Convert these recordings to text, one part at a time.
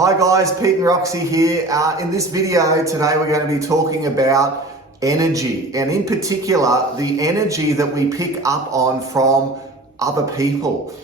Hi guys, Pete and Roxy here. In this video today we're going to be talking about energy, and in particular the energy that we pick up on from other people.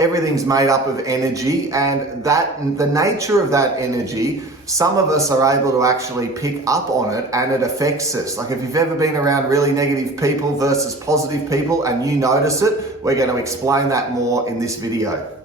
Everything's made up of energy, and the nature of that energy, some of us are able to actually pick up on it and it affects us. Like if you've ever been around really negative people versus positive people and you notice it, we're going to explain that more in this video.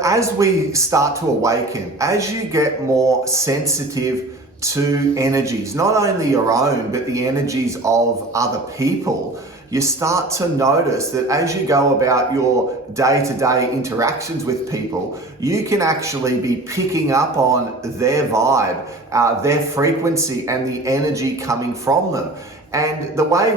As we start to awaken, as you get more sensitive to energies, not only your own, but the energies of other people, you start to notice that as you go about your day-to-day interactions with people, you can actually be picking up on their vibe, their frequency, and the energy coming from them. And the way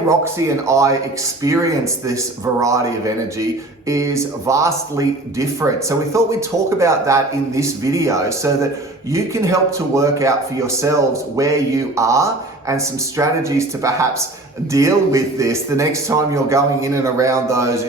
Roxy and I experience this variety of energy is vastly different. So we thought we'd talk about that in this video so that you can help to work out for yourselves where you are and some strategies to perhaps deal with this the next time you're going in and around those,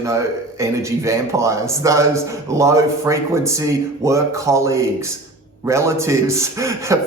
energy vampires, those low frequency work colleagues, relatives,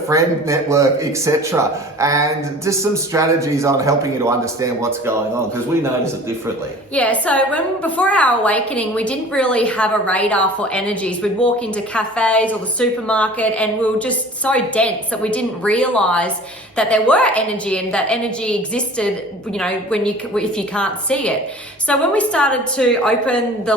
friend network, etc. And just some strategies on helping you to understand what's going on, because we notice it differently. Yeah, so before our awakening, we didn't really have a radar for energies. We'd walk into cafes or the supermarket and we were just so dense that we didn't realize that there were energy and that energy existed, if you can't see it. So when we started to open the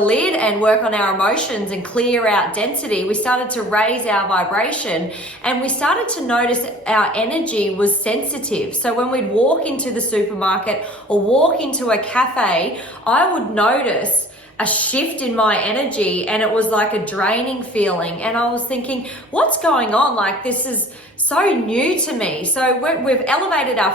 lid and work on our emotions and clear out density, we started to raise our vibration and we started to notice our energy was sensitive. So when we'd walk into the supermarket or walk into a cafe, I would notice a shift in my energy and it was like a draining feeling. And I was thinking, what's going on? Like, this is so new to me. So we've elevated our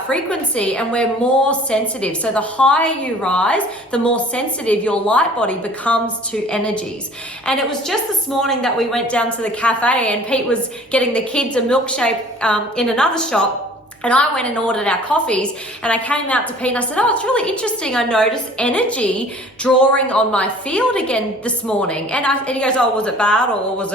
frequency and we're more sensitive. So the higher you rise, the more sensitive your light body becomes to energies. And it was just this morning that we went down to the cafe and Pete was getting the kids a milkshake in another shop. And I went and ordered our coffees and I came out to Pete and I said, it's really interesting. I noticed energy drawing on my field again this morning. And he goes, was it bad or was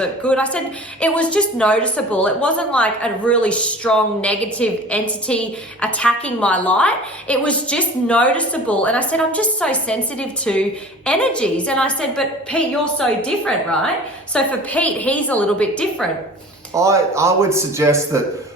it good? I said, it was just noticeable. It wasn't like a really strong negative entity attacking my light. It was just noticeable. And I said, I'm just so sensitive to energies. And I said, but Pete, you're so different, right? So for Pete, he's a little bit different. I would suggest that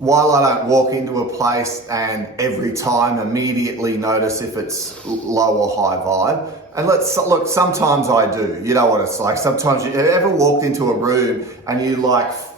while I don't walk into a place and every time immediately notice if it's low or high vibe, and look, sometimes I do, you know what it's like. Sometimes you ever walked into a room and you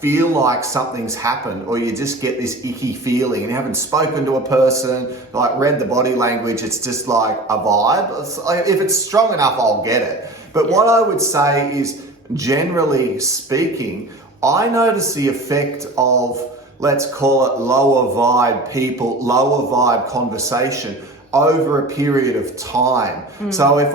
feel like something's happened, or you just get this icky feeling and you haven't spoken to a person, read the body language, it's just like a vibe. If it's strong enough, I'll get it. But what I would say is, generally speaking, I notice the effect of, let's call it lower vibe people, lower vibe conversation over a period of time. So if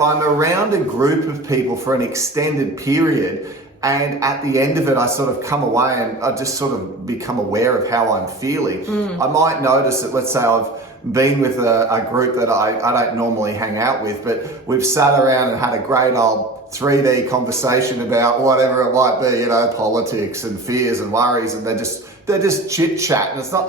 I'm around a group of people for an extended period and at the end of it, I sort of come away and I just sort of become aware of how I'm feeling. I might notice that, let's say I've been with a group that I don't normally hang out with, but we've sat around and had a great old 3D conversation about whatever it might be, politics and fears and worries, and they're just chit chat, and it's not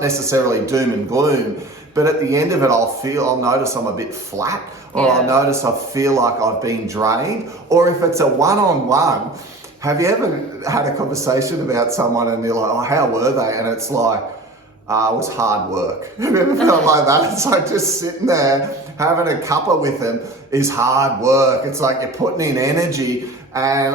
necessarily doom and gloom, but at the end of it, I'll notice I'm a bit flat, or I'll notice I feel like I've been drained. Or if it's a one-on-one, have you ever had a conversation about someone and you're like, how were they? And it's like, it was hard work. Have you ever felt like that? It's like just sitting there having a cuppa with them is hard work. It's like you're putting in energy. And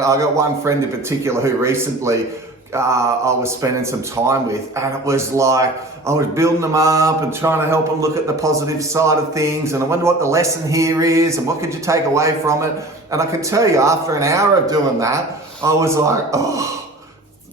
I got one friend in particular who recently I was spending some time with, and it was like I was building them up and trying to help them look at the positive side of things, and I wonder what the lesson here is and what could you take away from it. And I can tell you, after an hour of doing that, I was like,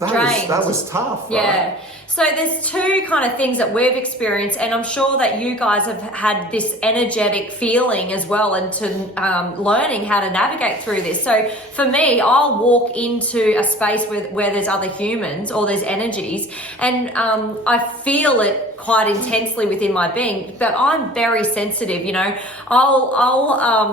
that was tough, right? Yeah. So there's two kind of things that we've experienced, and I'm sure that you guys have had this energetic feeling as well, and to learning how to navigate through this. So for me, I'll walk into a space where there's other humans or there's energies, and I feel it quite intensely within my being, but I'm very sensitive, you know.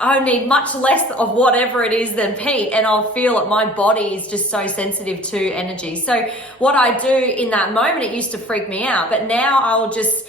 I need much less of whatever it is than Pete, and I'll feel that my body is just so sensitive to energy. So what I do in that moment, it used to freak me out, but now I'll just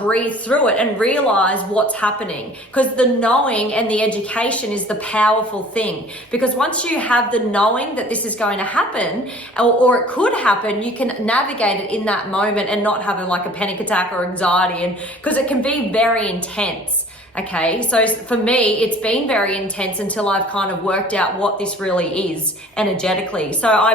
breathe through it and realize what's happening, because the knowing and the education is the powerful thing. Because once you have the knowing that this is going to happen, or it could happen, you can navigate it in that moment and not have a panic attack or anxiety, and because it can be very intense. Okay, so for me, it's been very intense until I've kind of worked out what this really is energetically. So I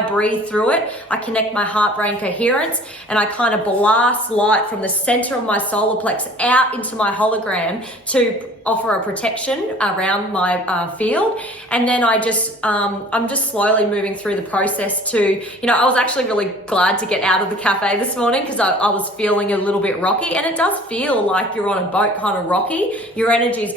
breathe through it, I connect my heart-brain coherence, and I kind of blast light from the center of my solar plex out into my hologram to offer a protection around my field. And then I'm just slowly moving through the process to, I was actually really glad to get out of the cafe this morning, because I was feeling a little bit rocky, and it does feel like you're on a boat, kind of rocky. Your energy is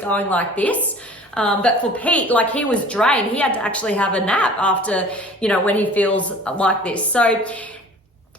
going like this. But for Pete, he was drained. He had to actually have a nap after, when he feels like this. So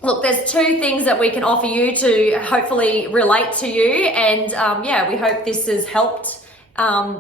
look, there's two things that we can offer you to hopefully relate to you. And we hope this has helped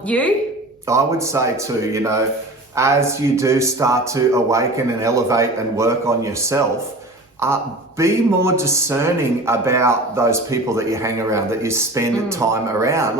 you. I would say too, as you do start to awaken and elevate and work on yourself, be more discerning about those people that you hang around, that you spend time around.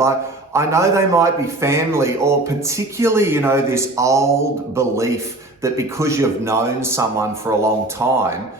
I know they might be family, or particularly, this old belief that because you've known someone for a long time,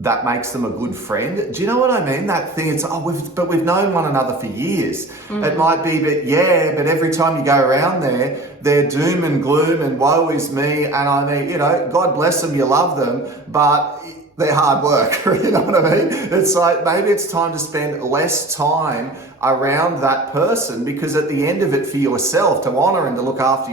that makes them a good friend. Do you know what I mean? That thing, it's, we've known one another for years. It might be, but every time you go around there, they're doom and gloom and woe is me. And I mean, God bless them, you love them, but they're hard work. You know what I mean? It's like, maybe it's time to spend less time around that person, because at the end of it, for yourself, to honor and to look after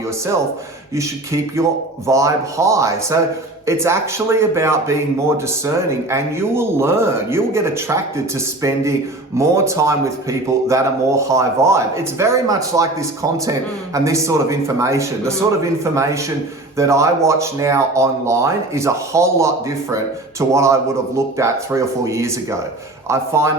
yourself, you should keep your vibe high. So it's actually about being more discerning, and you will learn, you will get attracted to spending more time with people that are more high vibe. It's very much like this content and this sort of information. The sort of information that I watch now online is a whole lot different to what I would have looked at 3 or 4 years ago. I find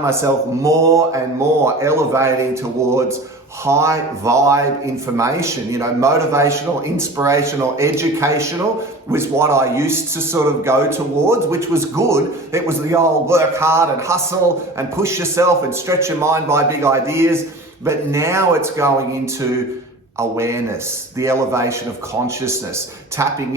myself more and more elevating towards high vibe information, motivational, inspirational, educational was what I used to sort of go towards, which was good. It was the old work hard and hustle and push yourself and stretch your mind by big ideas. But now it's going into awareness, the elevation of consciousness, tapping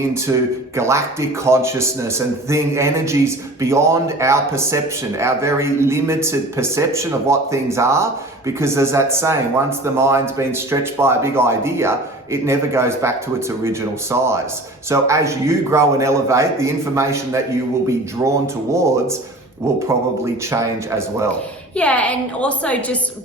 into galactic consciousness and energies beyond our perception, our very limited perception of what things are. Because there's that saying, once the mind's been stretched by a big idea, it never goes back to its original size. So as you grow and elevate, the information that you will be drawn towards will probably change as well. Yeah, and also just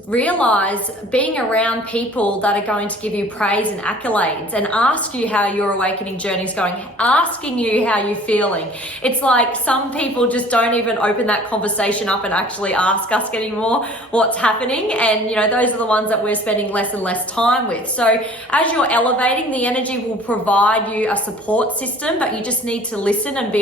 realize being around people that are going to give you praise and accolades and ask you how your awakening journey is going, asking you how you're feeling. It's like some people just don't even open that conversation up and actually ask us anymore what's happening. And, those are the ones that we're spending less and less time with. So as you're elevating, the energy will provide you a support system, but you just need to listen and be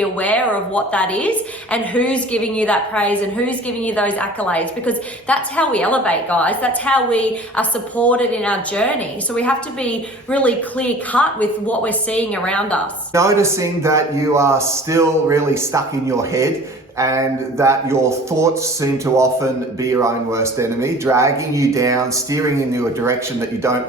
aware of what that is and who's giving you that praise and who's giving you those accolades. Because that's how we elevate, guys. That's how we are supported in our journey. So we have to be really clear cut with what we're seeing around us. Noticing that you are still really stuck in your head, and that your thoughts seem to often be your own worst enemy, dragging you down, steering in a direction that you don't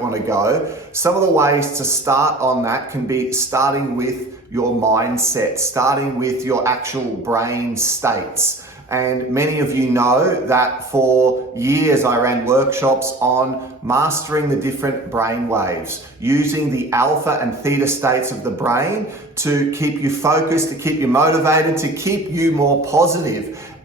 want to go. Some of the ways to start on that can be starting with your mindset, starting with your actual brain states. And many of you know that for years I ran workshops on mastering the different brain waves, using the alpha and theta states of the brain to keep you focused, to keep you motivated, to keep you more positive.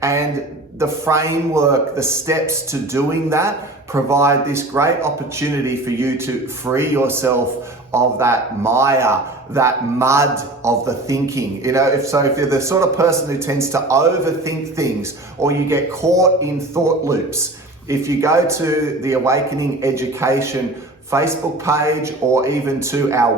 And the framework, the steps to doing that provide this great opportunity for you to free yourself of that maya, that mud of the thinking. You know, if you're the sort of person who tends to overthink things, or you get caught in thought loops, if you go to the Awakening Education Facebook page, or even to our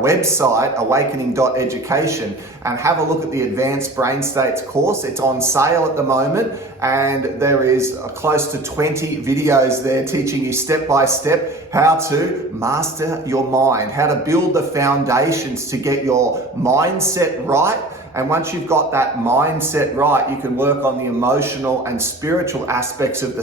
website, awakening.education, and have a look at the Advanced Brain States course. It's on sale at the moment, and there is close to 20 videos there teaching you step by step how to master your mind, how to build the foundations to get your mindset right. And once you've got that mindset right, you can work on the emotional and spiritual aspects of the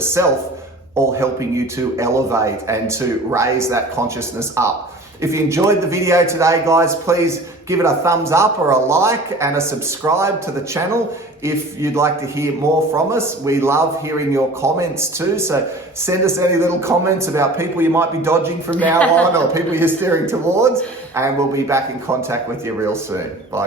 self, all helping you to elevate and to raise that consciousness up. If you enjoyed the video today, guys, please give it a thumbs up or a like and a subscribe to the channel. If you'd like to hear more from us, we love hearing your comments too. So send us any little comments about people you might be dodging from now on, or people you're steering towards, and we'll be back in contact with you real soon. Bye,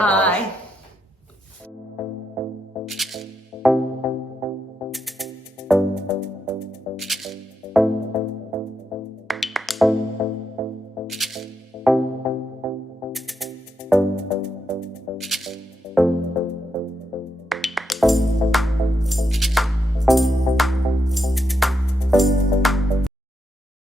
guys. Bye.